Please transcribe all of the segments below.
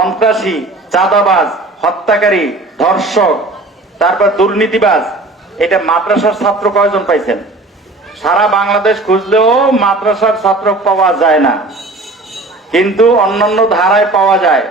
সন্ত্রাসী, চাঁদাবাজ, হত্যাকারী, ধর্ষক, তারপর দুর্নীতিবাজ, এটা মাদ্রাসার ছাত্র কয়জন পাইছেন? সারা বাংলাদেশ খুঁজলেও মাদ্রাসার ছাত্র পাওয়া যায় না, কিন্তু অন্যান্য ধারায় পাওয়া যায়।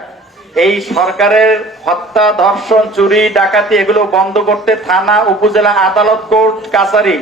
এই সরকারের হত্যা, ধর্ষণ, চুরি, ডাকাতি এগুলো বন্ধ করতে থানা, উপজেলা, আদালত, কোর্ট, কাছারি,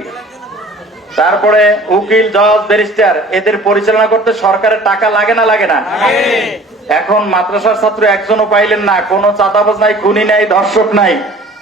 তারপরে উকিল, জজ, ব্যারিস্টার এদের পরিচালনা করতে সরকারের টাকা লাগে না? লাগে না? এখন মাদ্রাসার ছাত্র একজনও পাইলেন না, কোনো চাঁদাবাজ নাই, খুনি নাই, ধর্ষক নাই।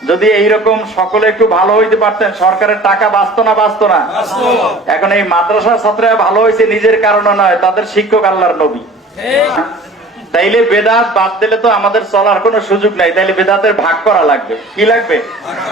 যদি এইরকম সকলে একটু ভালো হইতে পারতেন, সরকারের টাকা বাঁচতো না? বাঁচতো না? এখন এই মাদ্রাসার ছাত্ররা ভালো হয়েছে নিজের কারণে নয়, তাদের শিক্ষক আল্লাহর নবী। তাইলে বেদাত বাদ দিলে তো আমাদের চলার কোনো সুযোগ নাই। তাইলে বেদাতের ভাগ করা লাগবে। কি লাগবে?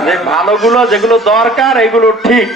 যে ভালোগুলো যেগুলো দরকার এগুলো ঠিক,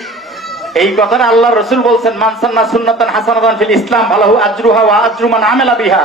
এই কথাটা আল্লাহ রসুল বলছেন, মান সান্না সুন্নাতান হাসানাতান ফিল ইসলাম ফালাহু আজরুহা ওয়া আজরু মান আমিলা বিহা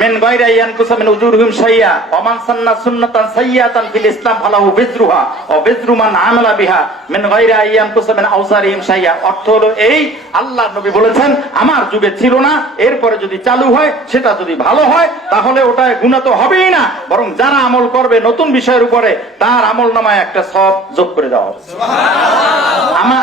মিন গায়রি ইয়ানকুসা মিন উজুরিহিম শাইয়া ওয়া মান সান্না সুন্নাতান সাইয়্যাতান ফিল ইসলাম ফালাহু বিজরুহা ওয়া বিজরু মান আমিলা বিহা মিন গায়রি ইয়ানকুসা মিন আওসারিহিম শাইয়া। অর্থ হলো এই, আল্লাহ নবী বলেছেন আমার যুগে ছিল না, এরপরে যদি চালু হয়, সেটা যদি ভালো হয়, তাহলে ওটা গুনাহ তো হবেই না, বরং যারা আমল করবে নতুন বিষয়ের উপরে তার আমল নামায় একটা সওয়াব যোগ করে দেওয়া হবে। সুবহানাল্লাহ। আমার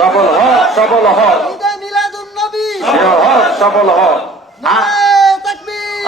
সফল হোক, সফল হোক, সফল হোক।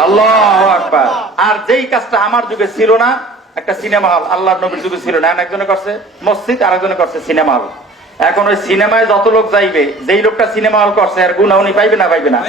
আল্লাহু আকবার। আর যেই কাজটা আমার যুগে ছিল না, একটা সিনেমা হল আল্লাহর নবীর যুগে ছিল না, একজনে করছে মসজিদ, আর একজনে করছে সিনেমা হল। এখন ওই সিনেমায় যত লোক যাইবে, যেই লোকটা সিনেমা হল করছে আর গুনাহ উনি পাইবে না? পাইবে না?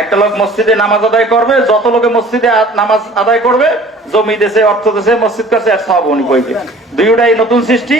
একটা লোক মসজিদে নামাজ আদায় করবে, যত লোকে মসজিদে নামাজ আদায় করবে, জমি দেশে, অর্থ দেশে মসজিদ করছে, আর সব উনি পাইবে। দুইটাই নতুন সৃষ্টি,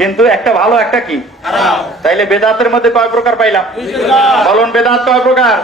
কিন্তু একটা ভালো, একটা কি? তাইলে বেদাতের মধ্যে কয় প্রকার পাইলাম? বলুন, বেদাত কয় প্রকার?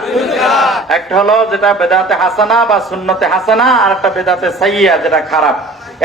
একটা হলো যেটা বেদাতে হাসানা বা সুন্নতে হাসানা, আর একটা বেদাতে সাইয়্যা যেটা খারাপ।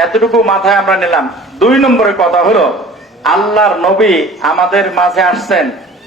এতটুকু মাথায় আমরা নিলাম। 2 নম্বরের কথা হলো, আল্লাহর নবী আমাদের মাঝে আসছেন।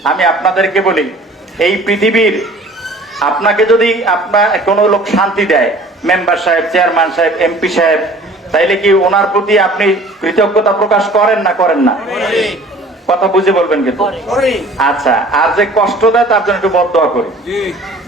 আমি আপনাদেরকে বলি, এই পৃথিবীর আপনাকে যদি আপনার কোনো লোক শান্তি দেয়, মেম্বার সাহেব, চেয়ারম্যান সাহেব, এমপি সাহেব, তাইলে কি ওনার প্রতি আপনি কৃতজ্ঞতা প্রকাশ করেন না? করেন না? কথা বুঝে বলবেন কিন্তু। আচ্ছা, আর যে কষ্ট দেয় তার জন্য একটু বদদোয়া করি,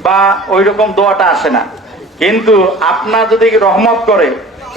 বা ওই রকম দোয়াটা আসে না। কিন্তু আপনার যদি রহমত করে,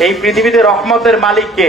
এই পৃথিবীতে রহমতের মালিক কে?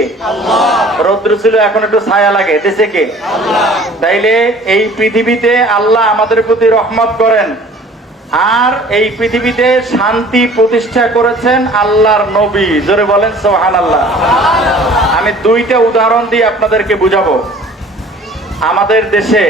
রৌদ্র ছিল, এখন একটু ছায়া লাগে, দেশে কে? তাইলে এই পৃথিবীতে আল্লাহ আমাদের প্রতি রহমত করেন, আর এই পৃথিবীতে শান্তি প্রতিষ্ঠা করেছেন আল্লাহর নবী। জোরে বলেন সুবহানাল্লাহ। আমি 2টা উদাহরণ দিয়ে আপনাদেরকে বুঝাবো। আমাদের দেশে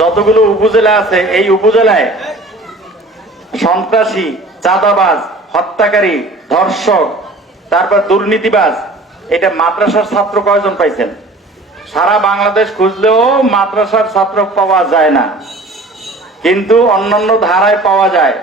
যতগুলো উপজেলা আছে, এই উপজেলায় সন্ত্রাসী, চাঁদাবাজ, হত্যাকারী, ধর্ষক, তারপর দুর্নীতিবাজ, এটা মাদ্রাসার ছাত্র কয়জন পাইছেন? সারা বাংলাদেশ খুঁজলেও মাদ্রাসার ছাত্র পাওয়া যায় না, কিন্তু অন্যান্য ধারায় পাওয়া যায়।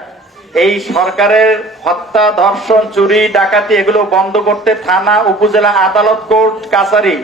এই সরকারের হত্যা, ধর্ষণ, চুরি, ডাকাতি এগুলো বন্ধ করতে থানা, উপজেলা, আদালত, কোর্ট, কাছারি,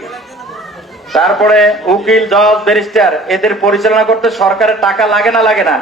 তারপরে উকিল, জজ, ব্যারিস্টার এদের পরিচালনা করতে সরকারের টাকা লাগে না? লাগে না?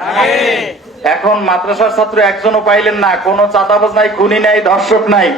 এখন মাদ্রাসার ছাত্র একজনও পাইলেন না, কোনো চাঁদাবাজ নাই, খুনি নাই, ধর্ষক নাই।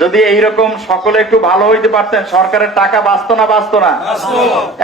যদি এইরকম সকলে একটু ভালো হইতে পারতেন, সরকারের টাকা বাঁচতো না? বাঁচতো না?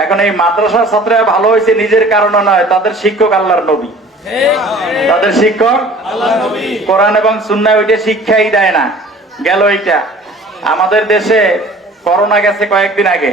এখন এই মাদ্রাসার ছাত্ররা ভালো হয়েছে নিজের কারণে নয়, তাদের শিক্ষক আল্লাহর নবী। তাদের শিক্ষক কোরআন এবং সুন্নাহ ওইটা শিক্ষাই দেয় না। গেল এইটা। আমাদের দেশে করোনা গেছে কয়েকদিন আগে,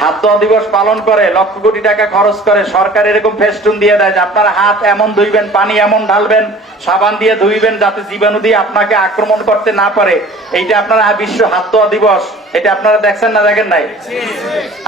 হাত ধোয়া দিবস পালন করে, লক্ষ কোটি টাকা খরচ করে, সরকার এরকম ফেস্টুন দিয়ে দেয় যে আপনারা হাত এমন ধুইবেন, পানি এমন ঢালবেন, সাবান দিয়ে ধুইবেন, যাতে জীবাণু দিয়ে আপনাকে আক্রমণ করতে না পারে। এইটা আপনারা বিশ্ব হাত ধোয়া দিবস, এটা আপনারা দেখছেন না? দেখেন নাই?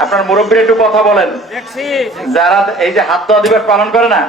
আপনার মুরব্বীর একটু কথা বলেন, যারা এই যে হাত ধোয়া দিবস পালন করে না,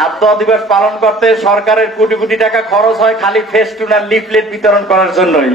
হাত ধোয়া দিবস পালন করতে সরকারের কোটি কোটি টাকা খরচ হয় খালি ফেস্টুন আর লিফলেট বিতরণ করার জন্যই।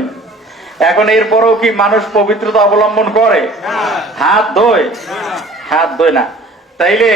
এখন এরপরেও কি মানুষ পবিত্রতা অবলম্বন করে? হাত ধোয়? হাত ধোয় না। তাইলে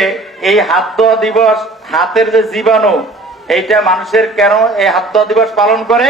এই হাত ধোয়া দিবস, হাতের যে জীবাণু, এইটা মানুষের কেন এই হাত ধোয়া দিবস পালন করে?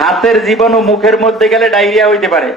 হাতের জীবাণু মুখের মধ্যে গেলে ডায়রিয়া হইতে পারে।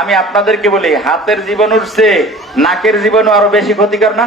আমি আপনাদেরকে বলি, হাতের জীবাণুর চেয়ে নাকের জীবাণু আরো বেশি ক্ষতিকর না?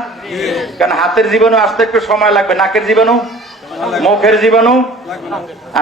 কারণ হাতের জীবাণু আসতে একটু সময় লাগবে, নাকের জীবাণু, মুখের জীবাণু।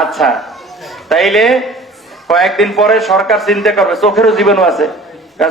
আচ্ছা, তাইলে কয়েকদিন পরে সরকার চিন্তা করবে চোখেরও জীবাণু আছে,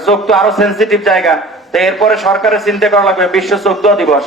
চোখ তো আরো সেন্সিটিভ জায়গা। তো এরপরে সরকারের চিন্তা করা লাগবে বিশ্ব চোখ ধোয়া দিবস,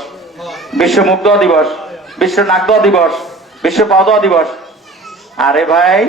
বিশ্ব মুখ ধোয়া দিবস, বিশ্ব নাক ধোয়া দিবস, বিশ্ব পা ধোয়া দিবস। আরে ভাই,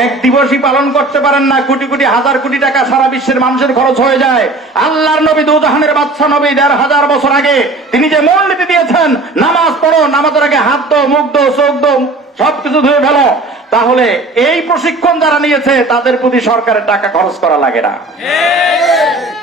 এক দিবসই পালন করতে পারেন না, কোটি কোটি হাজার কোটি টাকা সারা বিশ্বের মানুষের খরচ হয়ে যায়। আল্লাহর নবী দুজাহানের বাদশা নবী ১৫০০ বছর আগে তিনি যে মূলনীতি দিয়েছেন, নামাজ পড়ো, নামাজের আগে হাত দো, মুখ দো, চোখ দো, সবকিছু ধুয়ে ফেলো, তাহলে এই প্রশিক্ষণ যারা নিয়েছে তাদের প্রতি সরকারের টাকা খরচ করা লাগে না।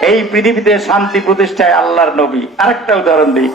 এই পৃথিবীতে শান্তি প্রতিষ্ঠায় আল্লাহর নবী। আরেকটা উদাহরণ দিই,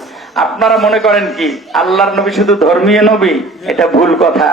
আপনারা মনে করেন কি আল্লাহর নবী শুধু ধর্মীয় নবী? এটা ভুল কথা।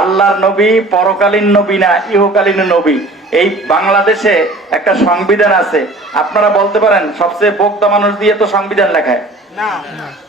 আল্লাহর নবী পরকালীন নবী না, ইহকালীন নবী। এই বাংলাদেশে একটা সংবিধান আছে, আপনারা বলতে পারেন সবচেয়ে বোক্তা মানুষ দিয়ে তো সংবিধান লেখায় না,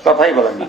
কথাই বলেন না।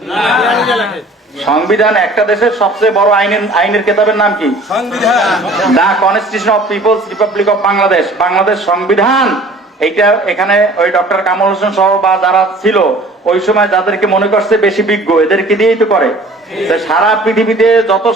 সংবিধান একটা দেশের সবচেয়ে বড় আইনের কেতাবের নাম কি? The constitution of people's republic of Bangladesh. Bangladesh সংবিধান এইটা, এখানে ওই ডক্টর কামল হোসেন সহ বা যারা ছিল ওই সময় যাদেরকে মনে করছে বেশি বিজ্ঞ, এদেরকে দিয়েই তো করে। সারা পৃথিবীতে যত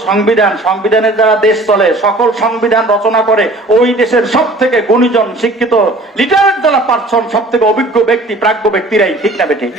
সংবিধানের যারা দেশ চলে, সকল সংবিধান রচনা করে ওই দেশের সব থেকে গুণীজন, শিক্ষিত, লিটারেট যারা পারসন, সব থেকে অভিজ্ঞ ব্যক্তি, প্রাজ্ঞ ব্যক্তিরাই, ঠিক না বেঠিক?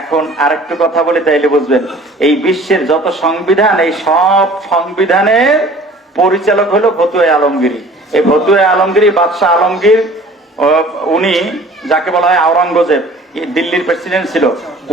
এখন আরেকটু কথা বলে তাইলে বুঝবেন, এই বিশ্বের যত সংবিধান, এই সব সংবিধানের পরিচালক হলো ফতুয়া আলমগীরি। এই ফতুয়া আলমগীরি, বাদশাহ আলমগীর, উনি যাকে বলা হয় আওরঙ্গজেব, দিল্লির প্রেসিডেন্ট ছিল,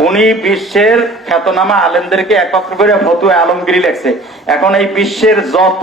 উনি বিশ্বের খ্যাতনামা আলেমদেরকে একত্র করে ফতুয়া আলমগীরি লেখছে। এখন এই বিশ্বের যত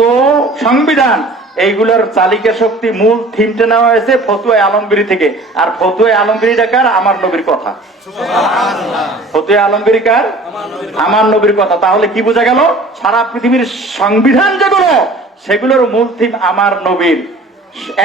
সংবিধান, এইগুলোর চালিকা শক্তি, মূল থিমটা নেওয়া হয়েছে ফতুয়া আলমগীরি থেকে। আর ফতুয়া আলমগীরিটা কার? আমার নবীর কথা। ফতুয়া আলমগীরি কার? আমার নবীর কথা। তাহলে কি বোঝা গেল? সারা পৃথিবীর সংবিধান যেগুলো, সেগুলোর মূল থিম আমার নবীর।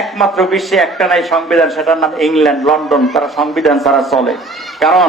একমাত্র বিশ্বে একটা নাই সংবিধান, সেটার নাম ইংল্যান্ড, লন্ডন। তারা সংবিধান ছাড়া চলে। কারণ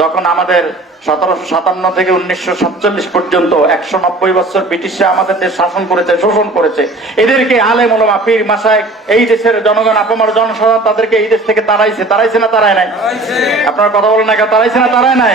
যখন আমাদের 1757 থেকে 1947 পর্যন্ত 190 বছর ব্রিটিশরা আমাদের দেশ শাসন করেছে, শোষণ করেছে, এদেরকে আলেম ওলামা, পীর মাশায়েখ, এই দেশের জনগণ, আপামর জনসাধারণ তাদেরকে এই দেশ থেকে তাড়াইছে না তাড়ায় নাই? আপনারা কথা বলেন না, তাড়াইছে না তাড়ায় নাই?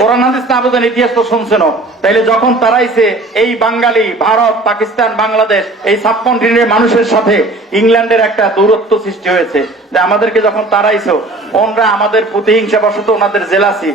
কোরআন হাদিস না বুঝেন, ইতিহাস তো শুনছেন। তাইলে যখন তাড়াইছে, এই বাঙালি, ভারত, পাকিস্তান, বাংলাদেশ, এই সাবকন্টিনেন্টের মানুষের সাথে ইংল্যান্ডের একটা দূরত্ব সৃষ্টি হয়েছে। যে আমাদেরকে যখন তাড়াইছো, ওনরা আমাদের প্রতিহিংসা বশত, ওনাদের জেলাসি,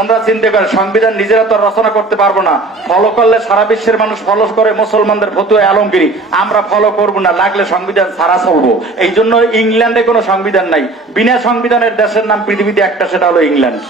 ওনরা চিন্তা করে সংবিধান নিজেরা তো রচনা করতে পারবো না, ফলো করলে সারা বিশ্বের মানুষ ফলো করে মুসলমানদের ফতুয়া আলমগীরি, আমরা ফলো করবো না, লাগলে সংবিধান ছাড়া চলবো। এই জন্য ইংল্যান্ডে কোনো সংবিধান নাই। বিনা সংবিধানের দেশের নাম পৃথিবীতে একটা, সেটা হলো ইংল্যান্ড।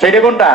সেইটা কোনটা?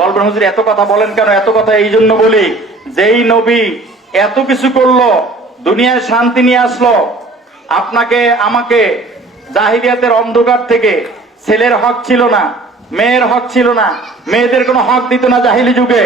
বলবেন হুজুর এত কথা বলেন কেন? এত কথা এই জন্য বলি, যেই নবী এত কিছু করলো, দুনিয়ায় শান্তি নিয়ে আসলো, আপনাকে আমাকে জাহিলিয়াতের অন্ধকার থেকে, ছেলের হক ছিল না, মেয়ের হক ছিল না, মেয়েদের কোনো হক দিত না জাহিলি যুগে,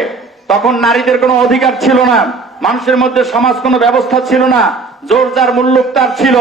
তখন নারীদের কোনো অধিকার ছিল না, মানুষের মধ্যে সমাজ কোনো ব্যবস্থা ছিল না, জোর যার মুল্লুক তার ছিল।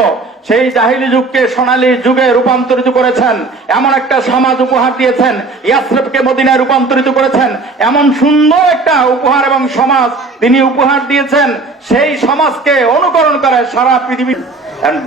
সেই জাহিলি যুগকে সোনালী যুগে রূপান্তরিত করেছেন, এমন একটা সমাজ উপহার দিয়েছেন। ইয়াসরিবকে মদিনায় রূপান্তরিত করেছেন, এমন সুন্দর একটা উপহার এবং সমাজ তিনি উপহার দিয়েছেন। সেই সমাজকে অনুকরণ করে সারা পৃথিবী।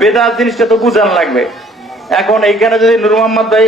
বেদাত জিনিসটা তো বুঝান লাগবে। এখন এইখানে যদি নূর মোহাম্মদ ভাই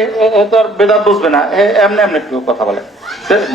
তো আর বেদাত বুঝবে না, এমনি এমনি একটু কথা বলে।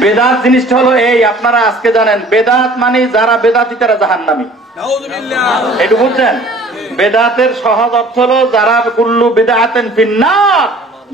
বেদাত জিনিসটা হলো এই, আপনারা আজকে জানেন বেদাত মানে যারা বেদাতি তারা জাহান্নামী, একটু বুঝছেন? বেদাতের সহজ অর্থ হলো যারা কুল্লু বিদআতিন ফিন্নার,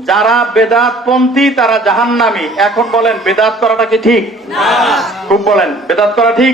যারা বেদাত পন্থী তারা জাহান্নামী। এখন বলেন বেদাত করাটা কি ঠিক? খুব বলেন বেদাত করা ঠিক?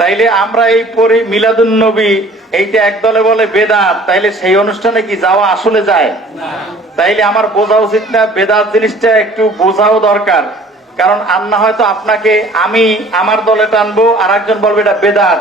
তাইলে আমরা এই পরি মিলাদুন নবী, এইটা একদলে বলে বেদাত, তাইলে সেই অনুষ্ঠানে কি যাওয়া আসলে যায়? তাইলে আমার বোঝা উচিত না বেদাত জিনিসটা? একটু বোঝাও দরকার। কারণ আর না হয়তো আপনাকে আমি আমার দলে টানবো, আর একজন বলবে এটা বেদাত।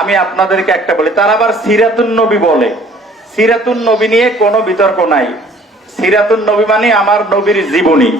আমি আপনাদেরকে একটা বলি, তারা আবার সিরাতুন নবী বলে। সিরাতুন নবী নিয়ে কোনো বিতর্ক নাই। সিরাতুন নবী মানে আমার নবীর জীবনী।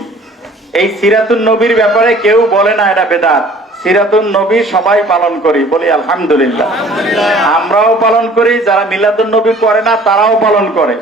এই সিরাতুন নবীর ব্যাপারে কেউ বলে না এটা বেদাত। সিরাতুন নবী সবাই পালন করি, বলি আলহামদুলিল্লাহ। আমরাও পালন করি, যারা মিলাদুন নবী করে না তারাও পালন করে।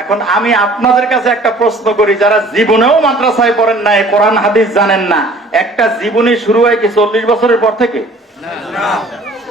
এখন আমি আপনাদের কাছে একটা প্রশ্ন করি, যারা জীবনেও মাদ্রাসায় পড়েন নাই, কোরআন হাদিস জানেন না, একটা জীবনী শুরু হয় কি 40 বছরের পর থেকে?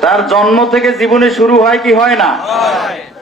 তার জন্ম থেকে জীবনী শুরু হয় কি হয় না?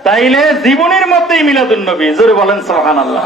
তাইলে জীবনের মধ্যেই মিলাদুন নবী, জোরে বলেন সুবহানাল্লাহ।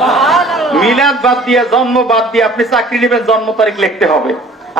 মিলাদ বাদ দিয়ে, জন্ম বাদ দিয়ে আপনি চাকরি নেবেন, জন্ম তারিখ লিখতে হবে।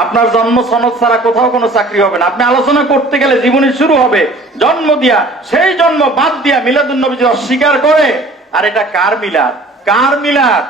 আপনার জন্ম সনদ ছাড়া কোথাও কোনো চাকরি হবে না। আপনি আলোচনা করতে গেলে জীবনী শুরু হবে জন্ম দিয়া, সেই জন্ম বাদ দিয়া মিলাদুন নবী যদি অস্বীকার করে, আর এটা কার মিলাদ? কার মিলাদ?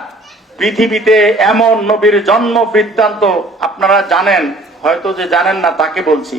পৃথিবীতে এমন নবীর জন্ম বৃত্তান্ত আপনারা জানেন, হয়তো যে জানেন না তাকে বলছি।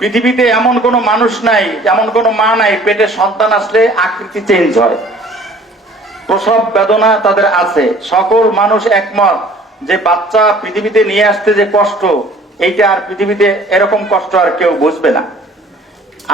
পৃথিবীতে এমন কোন মানুষ নাই, এমন কোন মা নাই পেটে সন্তান আসলে আকৃতি চেঞ্জ হয়, প্রসব বেদনা তাদের আছে। সকল মানুষ একমত যে বাচ্চা পৃথিবীতে নিয়ে আসতে যে কষ্ট, এইটা আর পৃথিবীতে এরকম কষ্ট আর কেউ বুঝবে না।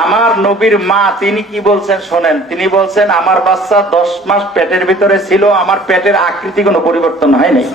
আমার নবীর মা তিনি কি বলছেন শোনেন, তিনি বলছেন আমার বাচ্চা 10 মাস পেটের ভিতরে ছিল, আমার পেটের আকৃতি কোনো পরিবর্তন হয় নাই,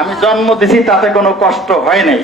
আমি জন্ম দিছি তাতে কোনো কষ্ট হয় নাই।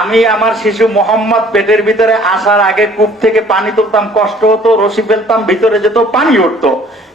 আমি আমার শিশু মোহাম্মদ পেটের ভিতরে আসার আগে কূপ থেকে পানি তুলতাম, কষ্ট হতো, রশি ফেলতাম, ভিতরে যেত, পানি উঠতো।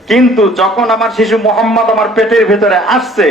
কিন্তু যখন আমার শিশু মোহাম্মদ আমার পেটের ভিতরে আসছে,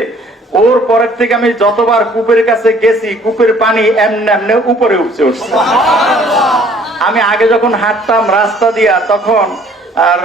ওর পরের থেকে আমি যতবার কূপের কাছে গেছি, কূপের পানি এমনি এমনি উপরে উঠছে উঠছে। আমি আগে যখন হাঁটতাম রাস্তা দিয়া, তখন আর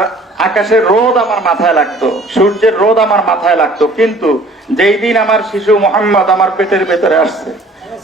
আকাশের রোদ আমার মাথায় লাগতো, সূর্যের রোদ আমার মাথায় লাগতো। কিন্তু যেই দিন আমার শিশু মোহাম্মদ আমার পেটের ভেতরে আসছে,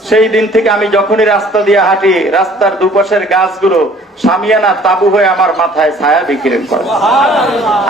সেই দিন থেকে আমি যখনই রাস্তা দিয়ে হাঁটি, রাস্তার দুপাশের গাছগুলো সামিয়ানা তাবু হয়ে আমার মাথায় ছায়া বিকিরণ করে।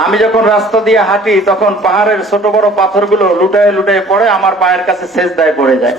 আমি যখন রাস্তা দিয়ে হাঁটি, তখন পাহাড়ের ছোট বড় পাথরগুলো লুটায় লুটায় পড়ে আমার পায়ের কাছে সেজদায় পড়ে যায়।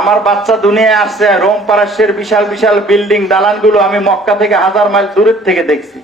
আমার বাচ্চা দুনিয়ায় আসছে, রোম পারস্যের বিশাল বিশাল বিল্ডিং দালানগুলো আমি মক্কা থেকে 1000 মাইল দূরের থেকে দেখছি।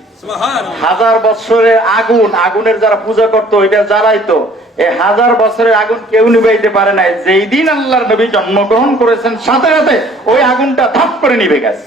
1000 বছরের আগুন, আগুনের যারা পূজা করতো ওইটা জ্বালাইতো, এই 1000 বছরের আগুন কেউ নিভাইতে পারে নাই। যেই দিন আল্লাহর নবী জন্মগ্রহণ করেছেন, সাথে সাথে ওই আগুনটা ধাপ করে নিভে গেছে।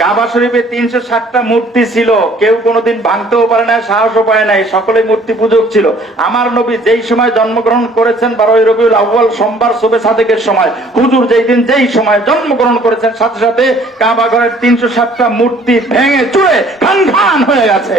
কাবা শরীফে 360টা মূর্তি ছিল, কেউ কোনোদিন ভাঙতেও পারে না, সাহসও পায় নাই, সকলেই মূর্তি পূজক ছিল। আমার নবী যেই সময় জন্মগ্রহণ করেছেন, 12 রবিউল আউয়াল সোমবার শোবে সাদেকের সময়, হুজুর যেই দিন যেই সময় জন্মগ্রহণ করেছেন, সাথে সাথে কাবা ঘরের 360টা মূর্তি ভেঙে চুরে খান খান হয়ে গেছে।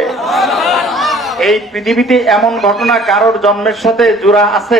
এই পৃথিবীতে এমন ঘটনা কারোর জন্মের সাথে জোড়া আছে?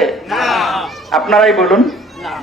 আপনারাই বলুন।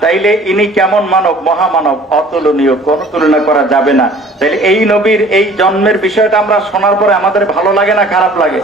তাইলে ইনি কেমন মানব, মহামানব, অতুলনীয়, কোন তুলনা করা যাবে না। তাইলে এই নবীর এই জন্মের বিষয়টা আমরা শোনার পরে আমাদের ভালো লাগে না খারাপ লাগে?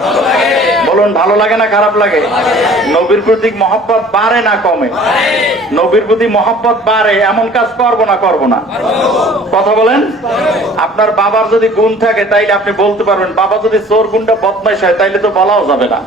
বলুন, ভালো লাগে না খারাপ লাগে? নবীর প্রতি মহব্বত বাড়ে না কমে? নবীর প্রতি মহব্বত বাড়ে, এমন কাজ করবো না করবো না? কথা বলেন। আপনার বাবার যদি গুণ থাকে তাইলে আপনি বলতে পারবেন, বাবা যদি চোর গুণটা বদমাইশ হয় তাইলে তো বলাও যাবে না।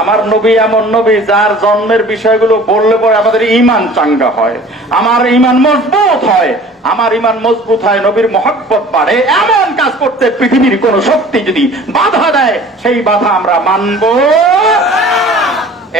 আমার নবী এমন নবী যার জন্মের বিষয়গুলো বললে পরে আমাদের ঈমান চাঙ্গা হয়, আমার ঈমান মজবুত হয়। আমার ঈমান মজবুত হয়, নবীর মহব্বত বাড়ে। এমন কাজ করতে পৃথিবীর কোন শক্তি যদি বাধা দেয়, সেই বাধা আমরা মানব।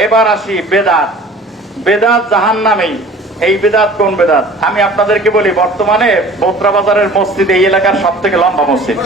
এবার আসি বেদাত। বেদাত জাহান্নামী। এই বেদাত কোন বেদাত? আমি আপনাদেরকে বলি, বর্তমানে বোত্রা বাজারের মসজিদ এই এলাকার সব থেকে লম্বা মসজিদ।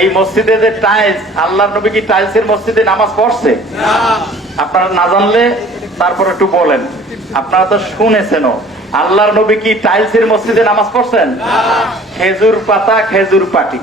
এই মসজিদে যে টাইলস, আল্লাহর নবী কি টাইলসের মসজিদে নামাজ পড়ছে? আপনারা না জানলে তারপর একটু বলেন। আপনারা তো শুনেছেনও, আল্লাহর নবী কি টাইলসের মসজিদে নামাজ পড়ছেন? খেজুর পাতা, খেজুর পাটি,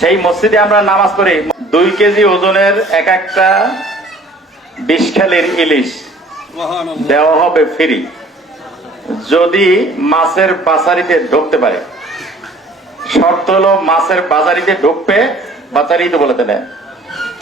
সেই মসজিদে আমরা নামাজ পড়ি। 2 কেজি ওজনের এক একটা 20 খালির ইলিশ দেওয়া হবে ফ্রি, যদি মাছের বাজারিতে ঢুকতে পারে। শর্ত হলো মাছের বাজারিতে ঢুকবে, বাজারি তো বলে দেন।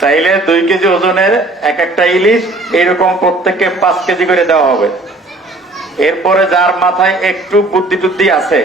তাইলে 2 কেজি ওজনের এক একটা ইলিশ এরকম প্রত্যেককে 5 কেজি করে দেওয়া হবে। এরপরে যার মাথায় একটু বুদ্ধি টুদ্ধি আছে,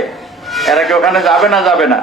এরা কি ওখানে যাবে না যাবে না?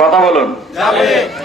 কথা বলুন।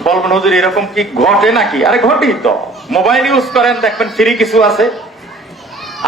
বলবেন হুজুর এরকম কি ঘটে নাকি? আরে ঘটেই তো। মোবাইল ইউজ করেন, দেখবেন ফ্রি কিছু আছে।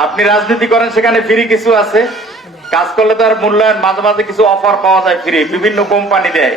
আপনি রাজনীতি করেন, সেখানে ফ্রি কিছু আছে। কাজ করলে তার মূল্যায়ন, মাঝে মাঝে কিছু অফার পাওয়া যায় ফ্রি, বিভিন্ন কোম্পানি দেয়,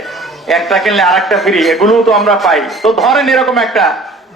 একটা কিনলে আরেকটা ফ্রি, এগুলোও তো আমরা পাই। তো ধরেন এরকম একটা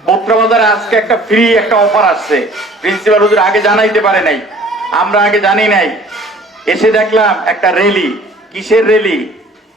বোত্রা বাজারে আজকে একটা ফ্রি একটা অফার আসছে, প্রিন্সিপাল হুজুর আগে জানাইতে পারে নাই, আমরা আগে জানি নাই, এসে দেখলাম একটা রেলি। কিসের রেলি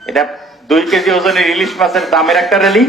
এটা? 2 কেজি ওজনের ইলিশ মাছের দামের একটা রেলি।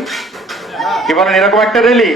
কি বলেন, এরকম একটা রেলি?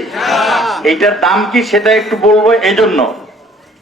এইটার দাম কি সেটা একটু বলবো। এই জন্য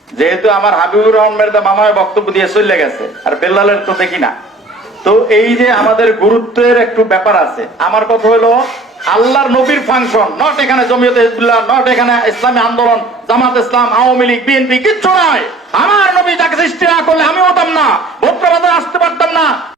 যেহেতু আমার হাবিবুর রহমান মেরদা মামায় বক্তব্য দিয়ে চলে গেছে, আর বেল্লালের তো দেখি না, তো এই যে আমাদের গুরুত্বের একটু ব্যাপার আছে। আমার কথা হলো, আল্লাহর নবীর ফাংশন, নট এখানে জমিয়তে হিজবুল্লাহ, নট এখানে ইসলামী আন্দোলন, জামাত ইসলাম, আওয়ামী লীগ, বিএনপি, কিচ্ছু নয়। আমার নবী যাকে সৃষ্টি না করলে আমি হতাম না, ভোট্টা আসতে পারতাম না।